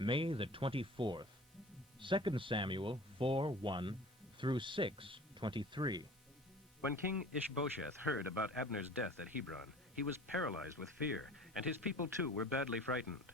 May the 24th. 2 Samuel 4:1 through 6:23. When King Ishbosheth heard about Abner's death at Hebron, he was paralyzed with fear, and his people too were badly frightened.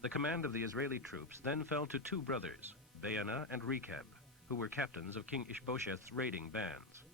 The command of the Israeli troops then fell to two brothers, Baanah and Rechab, who were captains of King Ishbosheth's raiding bands.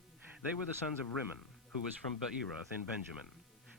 They were the sons of Rimmon, who was from Beeroth in Benjamin.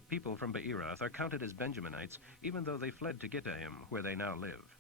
People from Beeroth are counted as Benjaminites, even though they fled to Gittaim, where they now live.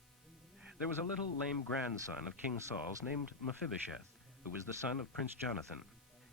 There was a little lame grandson of King Saul's named Mephibosheth, who was the son of Prince Jonathan.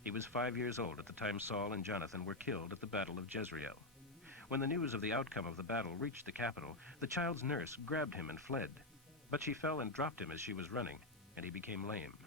He was 5 years old at the time Saul and Jonathan were killed at the Battle of Jezreel. When the news of the outcome of the battle reached the capital, the child's nurse grabbed him and fled. But she fell and dropped him as she was running, and he became lame.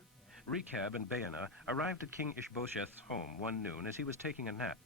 Rechab and Baanah arrived at King Ishbosheth's home one noon as he was taking a nap.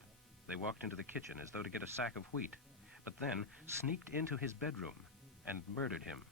They walked into the kitchen as though to get a sack of wheat, but then sneaked into his bedroom and murdered him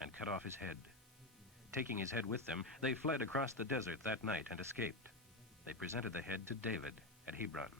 and cut off his head. Taking his head with them, they fled across the desert that night and escaped. They presented the head to David at Hebron.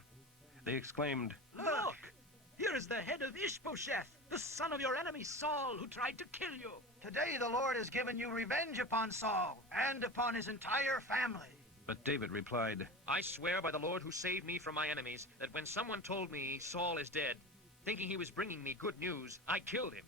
They exclaimed, "Look! Here is the head of Ishbosheth, the son of your enemy Saul, who tried to kill you. Today the Lord has given you revenge upon Saul and upon his entire family." But David replied, I swear by the Lord who saved me from my enemies that when someone told me Saul is dead, thinking he was bringing me good news, I killed him.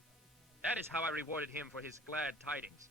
That is how I rewarded him for his glad tidings.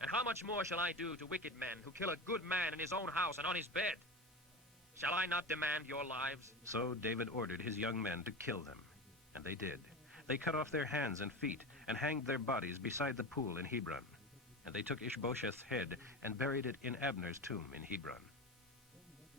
And how much more shall I do to wicked men who kill a good man in his own house and on his bed? Shall I not demand your lives? So David ordered his young men to kill them, and they did. They cut off their hands and feet and hanged their bodies beside the pool in Hebron. And they took Ishbosheth's head and buried it in Abner's tomb in Hebron.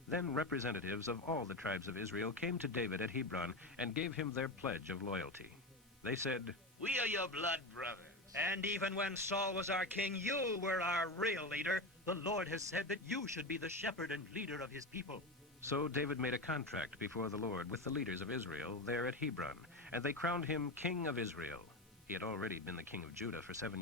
Then representatives of all the tribes of Israel came to David at Hebron and gave him their pledge of loyalty. They said, We are your blood brothers. And even when Saul was our king, you were our real leader. The Lord has said that you should be the shepherd and leader of his people. So David made a contract before the Lord with the leaders of Israel there at Hebron, and they crowned him king of Israel. He had already been the king of Judah for 7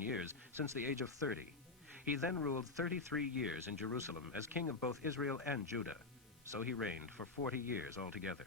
years, since the age of 30. He then ruled 33 years in Jerusalem as king of both Israel and Judah. So he reigned for 40 years altogether.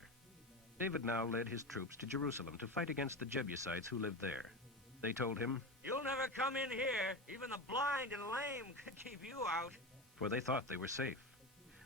David now led his troops to Jerusalem to fight against the Jebusites who lived there. They told him, You'll never come in here. Even the blind and lame could keep you out. For they thought they were safe.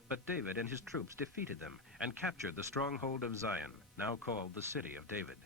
But David and his troops defeated them and captured the stronghold of Zion, now called the City of David.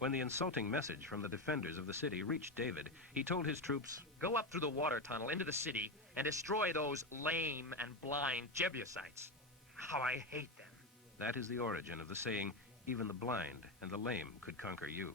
When the insulting message from the defenders of the city reached David, he told his troops, Go up through the water tunnel into the city and destroy those lame and blind Jebusites. How I hate them. That is the origin of the saying, even the blind and the lame could conquer you.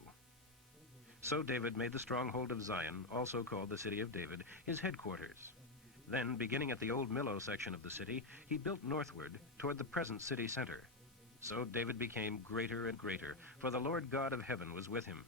So David made the stronghold of Zion, also called the City of David, his headquarters. Then, beginning at the old Millo section of the city, he built northward toward the present city center. So David became greater and greater, for the Lord God of heaven was with him.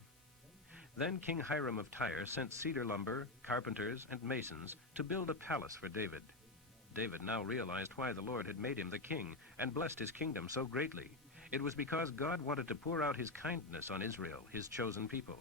Then King Hiram of Tyre sent cedar lumber, carpenters, and masons to build a palace for David. David now realized why the Lord had made him the king and blessed his kingdom so greatly. It was because God wanted to pour out his kindness on Israel, his chosen people.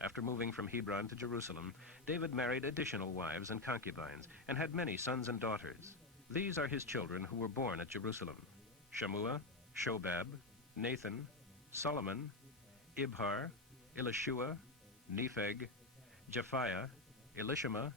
After moving from Hebron to Jerusalem, David married additional wives and concubines and had many sons and daughters. These are his children who were born at Jerusalem: Shammua, Shobab, Nathan, Solomon, Ibhar, Elishua, Nepheg, Japhiah, Elishama,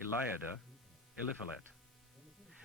Eliada, Eliphalet.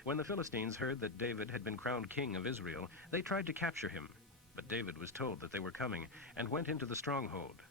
When the Philistines heard that David had been crowned king of Israel, they tried to capture him. But David was told that they were coming and went into the stronghold.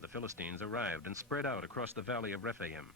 The Philistines arrived and spread out across the valley of Rephaim.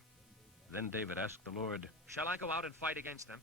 Then David asked the Lord, Shall I go out and fight against them?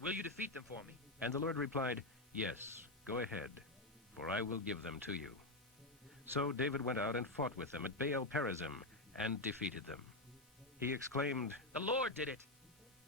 Will you defeat them for me? And the Lord replied, Yes, go ahead, for I will give them to you. So David went out and fought with them at Baal-perazim and defeated them. He exclaimed, The Lord did it.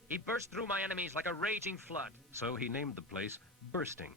He burst through my enemies like a raging flood. So he named the place Bursting.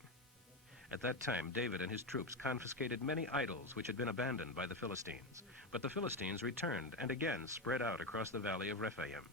At that time, David and his troops confiscated many idols which had been abandoned by the Philistines. But the Philistines returned and again spread out across the valley of Rephaim.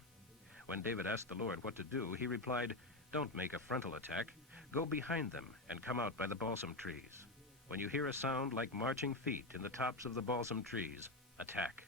When David asked the Lord what to do, he replied, Don't make a frontal attack. Go behind them and come out by the balsam trees. When you hear a sound like marching feet in the tops of the balsam trees, attack.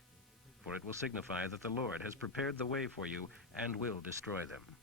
For it will signify that the Lord has prepared the way for you and will destroy them.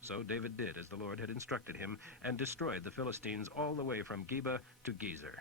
So David did as the Lord had instructed him and destroyed the Philistines all the way from Geba to Gezer.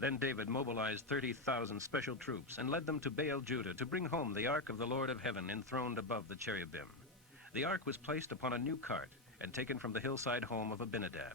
Then David mobilized 30,000 special troops and led them to Baal Judah to bring home the ark of the Lord of heaven enthroned above the cherubim. The ark was placed upon a new cart and taken from the hillside home of Abinadab.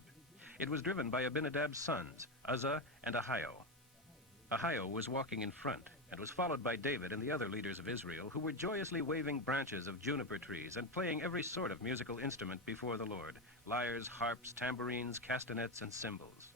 It was driven by Abinadab's sons, Uzzah and Ahio. Ahio was walking in front and was followed by David and the other leaders of Israel, who were joyously waving branches of juniper trees and playing every sort of musical instrument before the Lord: lyres, harps, tambourines, castanets, and cymbals.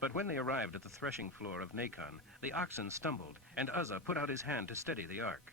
But when they arrived at the threshing floor of Nacon, the oxen stumbled, and Uzzah put out his hand to steady the ark.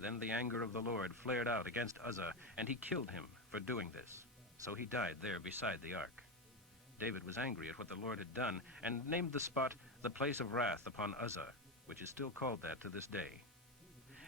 Then the anger of the Lord flared out against Uzzah, and he killed him for doing this. So he died there beside the ark. David was angry at what the Lord had done, and named the spot the place of wrath upon Uzzah, which is still called that to this day.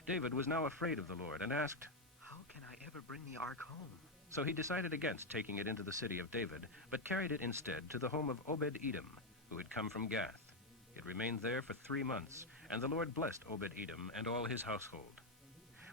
David was now afraid of the Lord and asked, How can I ever bring the ark home? So he decided against taking it into the city of David, but carried it instead to the home of Obed-Edom, who had come from Gath. It remained there for 3 months, and the Lord blessed Obed-Edom and all his household.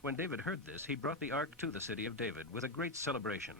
When David heard this, he brought the ark to the city of David with a great celebration.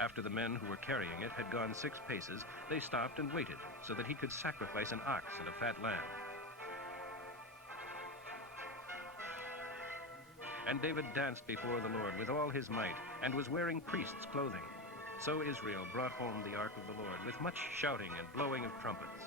After the men who were carrying it had gone 6 paces, they stopped and waited so that he could sacrifice an ox and a fat lamb. And David danced before the Lord with all his might, and was wearing priest's clothing. So Israel brought home the ark of the Lord with much shouting and blowing of trumpets.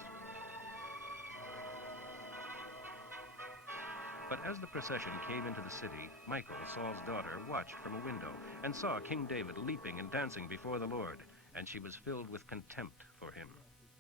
But as the procession came into the city, Michal, Saul's daughter, watched from a window and saw King David leaping and dancing before the Lord, and she was filled with contempt for him.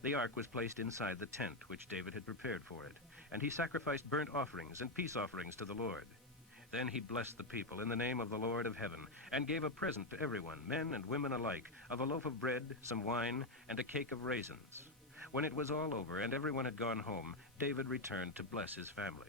The ark was placed inside the tent which David had prepared for it, and he sacrificed burnt offerings and peace offerings to the Lord. Then he blessed the people in the name of the Lord of heaven, and gave a present to everyone, men and women alike, of a loaf of bread, some wine, and a cake of raisins. When it was all over and everyone had gone home, David returned to bless his family.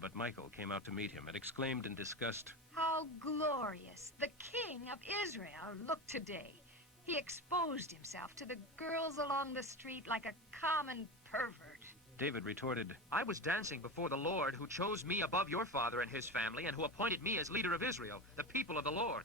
But Michal came out to meet him and exclaimed in disgust, How glorious the King of Israel looked today. He exposed himself to the girls along the street like a common pervert. David retorted, I was dancing before the Lord, who chose me above your father and his family, and who appointed me as leader of Israel, the people of the Lord.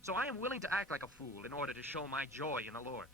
So I am willing to act like a fool in order to show my joy in the Lord.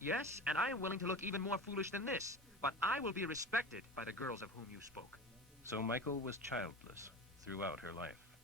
Yes, and I am willing to look even more foolish than this, but I will be respected by the girls of whom you spoke. So Michal was childless throughout her life.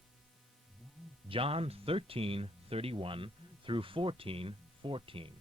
John 13:31 through 14:14.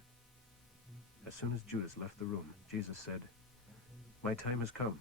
As soon as Judas left the room, Jesus said, My time has come.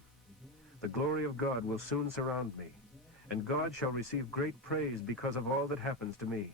The glory of God will soon surround me, and God shall receive great praise because of all that happens to me.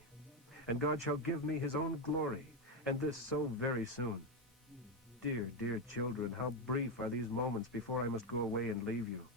And God shall give me his own glory, and this so very soon. Dear, dear children, how brief are these moments before I must go away and leave you.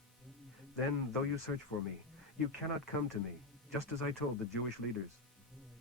Then, though you search for me, you cannot come to me, just as I told the Jewish leaders.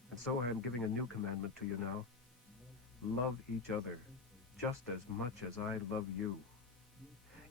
And so I am giving a new commandment to you now. Love each other, just as much as I love you.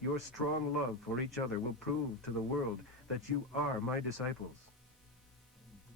Your strong love for each other will prove to the world that you are my disciples.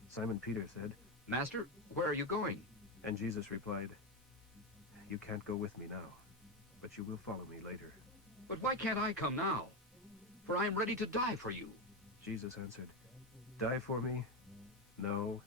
Simon Peter said, Master, where are you going? And Jesus replied, You can't go with me now, but you will follow me later. But why can't I come now? For I am ready to die for you. Jesus answered, Die for me? No.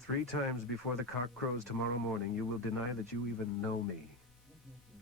3 times before the cock crows tomorrow morning, you will deny that you even know me.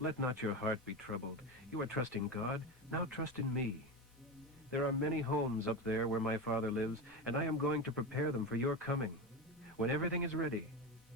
Let not your heart be troubled. You are trusting God, now trust in me. There are many homes up there where my Father lives, and I am going to prepare them for your coming. When everything is ready,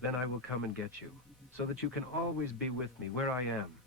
then I will come and get you, so that you can always be with me where I am.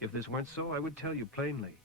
If this weren't so, I would tell you plainly.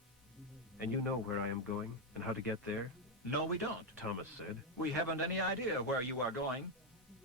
And you know where I am going and how to get there? No, we don't. Thomas said. We haven't any idea where you are going.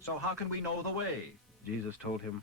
So how can we know the way? Jesus told him,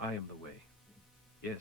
I am the way. Yes,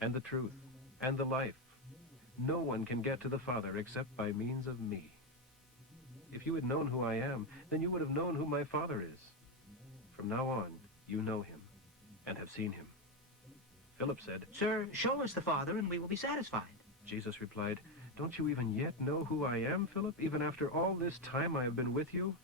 and the truth, and the life. No one can get to the Father except by means of me. If you had known who I am, then you would have known who my Father is. From now on, you know him and have seen him. Philip said, Sir, show us the Father, and we will be satisfied. Jesus replied, Don't you even yet know who I am, Philip, even after all this time I have been with you?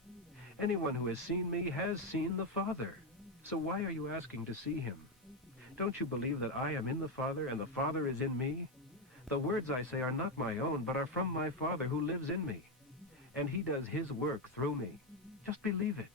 Anyone who has seen me has seen the Father. So why are you asking to see him? Don't you believe that I am in the Father and the Father is in me? The words I say are not my own, but are from my Father who lives in me. and he does his work through me. Just believe it,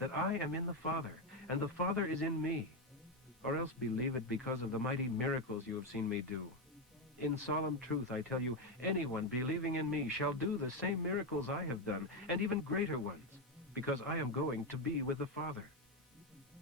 that I am in the Father, and the Father is in me. Or else believe it because of the mighty miracles you have seen me do. In solemn truth, I tell you, anyone believing in me shall do the same miracles I have done, and even greater ones, because I am going to be with the Father.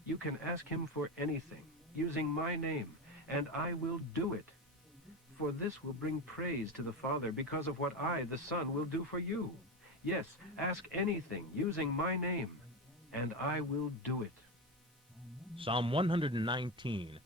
You can ask him for anything, using my name, and I will do it. For this will bring praise to the Father because of what I, the Son, will do for you. Yes, ask anything using my name, and I will do it. Psalm 119,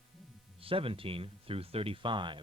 17 through 35.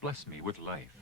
Bless me with life,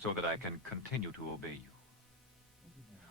so that I can continue to obey you.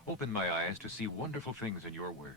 Open my eyes to see wonderful things in your word.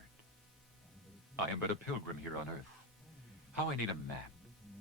I am but a pilgrim here on earth. How I need a map,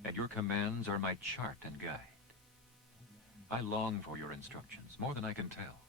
and your commands are my chart and guide. I long for your instructions, more than I can tell.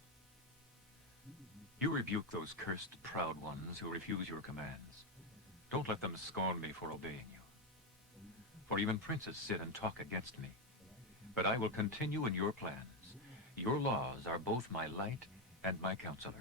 You rebuke those cursed proud ones who refuse your commands. Don't let them scorn me for obeying you. For even princes sit and talk against me. But I will continue in your plans. Your laws are both my light and my counselors.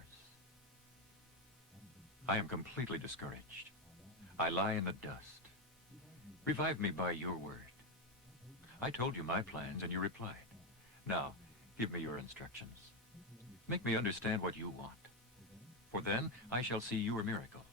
I am completely discouraged. I lie in the dust. Revive me by your word. I told you my plans and you replied. Now, give me your instructions. Make me understand what you want. For then I shall see your miracles.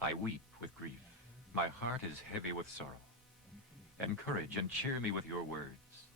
I weep with grief. My heart is heavy with sorrow. Encourage and cheer me with your words.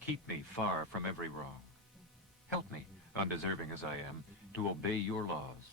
Keep me far from every wrong. Help me, undeserving as I am, to obey your laws,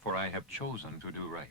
for I have chosen to do right.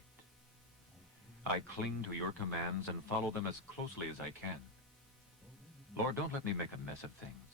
I cling to your commands and follow them as closely as I can. Lord, don't let me make a mess of things.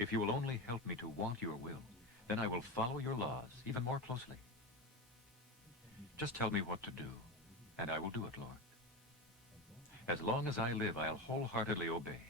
If you will only help me to want your will, then I will follow your laws even more closely. Just tell me what to do, and I will do it, Lord. As long as I live, I'll wholeheartedly obey.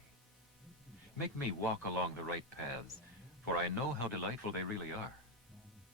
Make me walk along the right paths, for I know how delightful they really are.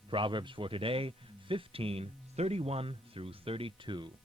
Proverbs for today, 15:31 through 32.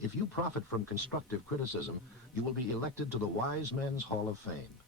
If you profit from constructive criticism, you will be elected to the Wise Men's Hall of Fame.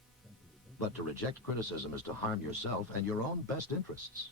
But to reject criticism is to harm yourself and your own best interests.